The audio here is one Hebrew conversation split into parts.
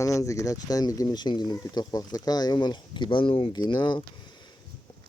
רענן, זה גלעד שטיין מגימל ש"ג פיתוח והחזקה. היום אנחנו קיבלנו גינה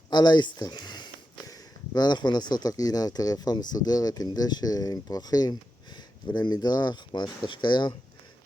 על האיסטר, ואנחנו נעשה אותה גינה יותר יפה, מסודרת, עם דשא, עם פרחים ולמדרך, מערכת השקיה.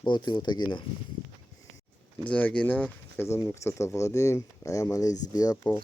בואו תראו את הגינה. זה הגינה, חזמנו קצת הורדים, היה מלא הסביעה פה,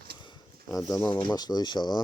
האדמה ממש לא ישרה,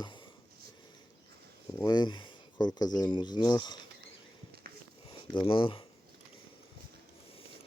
אתם רואים? הכל כזה מוזנח, אדמה.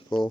פה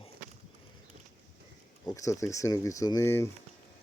קצת עשינו גיזומים,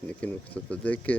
ניקינו קצת בדקה,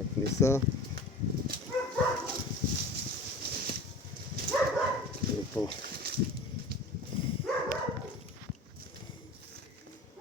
הכניסה. ופה.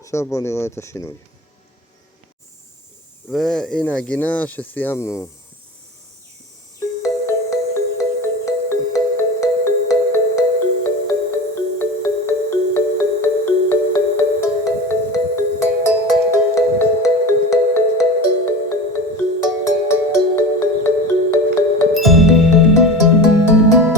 עכשיו בואו נראה את השינוי. והנה הגינה שסיימנו.